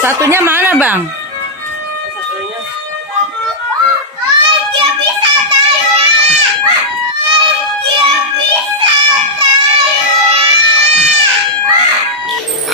Satunya mana, Bang?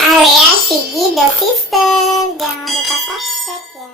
Area Sigi the Sister. Jangan lupa subscribe ya.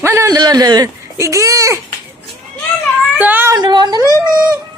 Mana ondel-ondel? Igi. Tuh, ondel-ondel ini.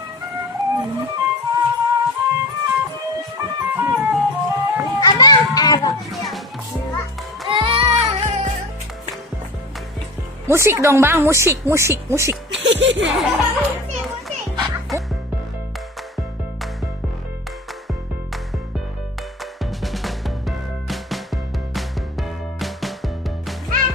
Musik dong, Bang. Musik. Musik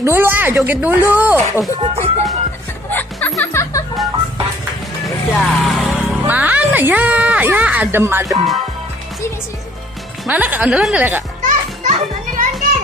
dulu joget dulu. Mana ya? Ya adem. Sini. Mana Kak? Ondel-ondel ya, Kak? Ondel-ondel.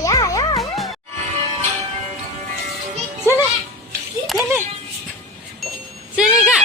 Ya. Sini, Kak.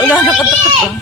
Udah deket-deket, Bang.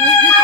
Joget.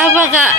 Apa, Kak?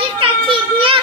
Ini kakinya.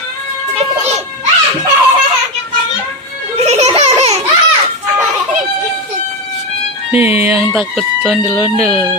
Nih yang takut ondel-ondel.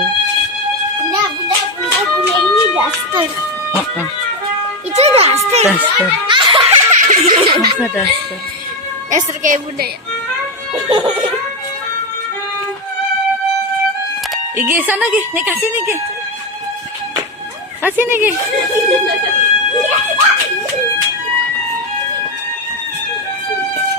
Bunda ini daster. Itu daster. Daster. Masa daster? Daster kayak bunda ya. Igi sana, Gi. Nih kasih nih, Gi. Kasih nih, Gi.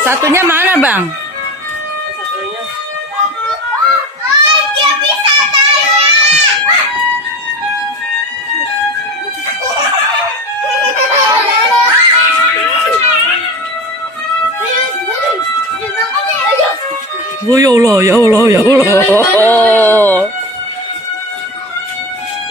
Satunya mana, Bang? Dia bisa Oh, ya Allah.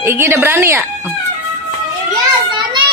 Igi udah berani ya? Dia berani.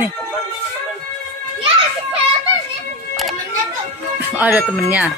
Nih. Oh, ada temennya.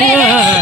Bang,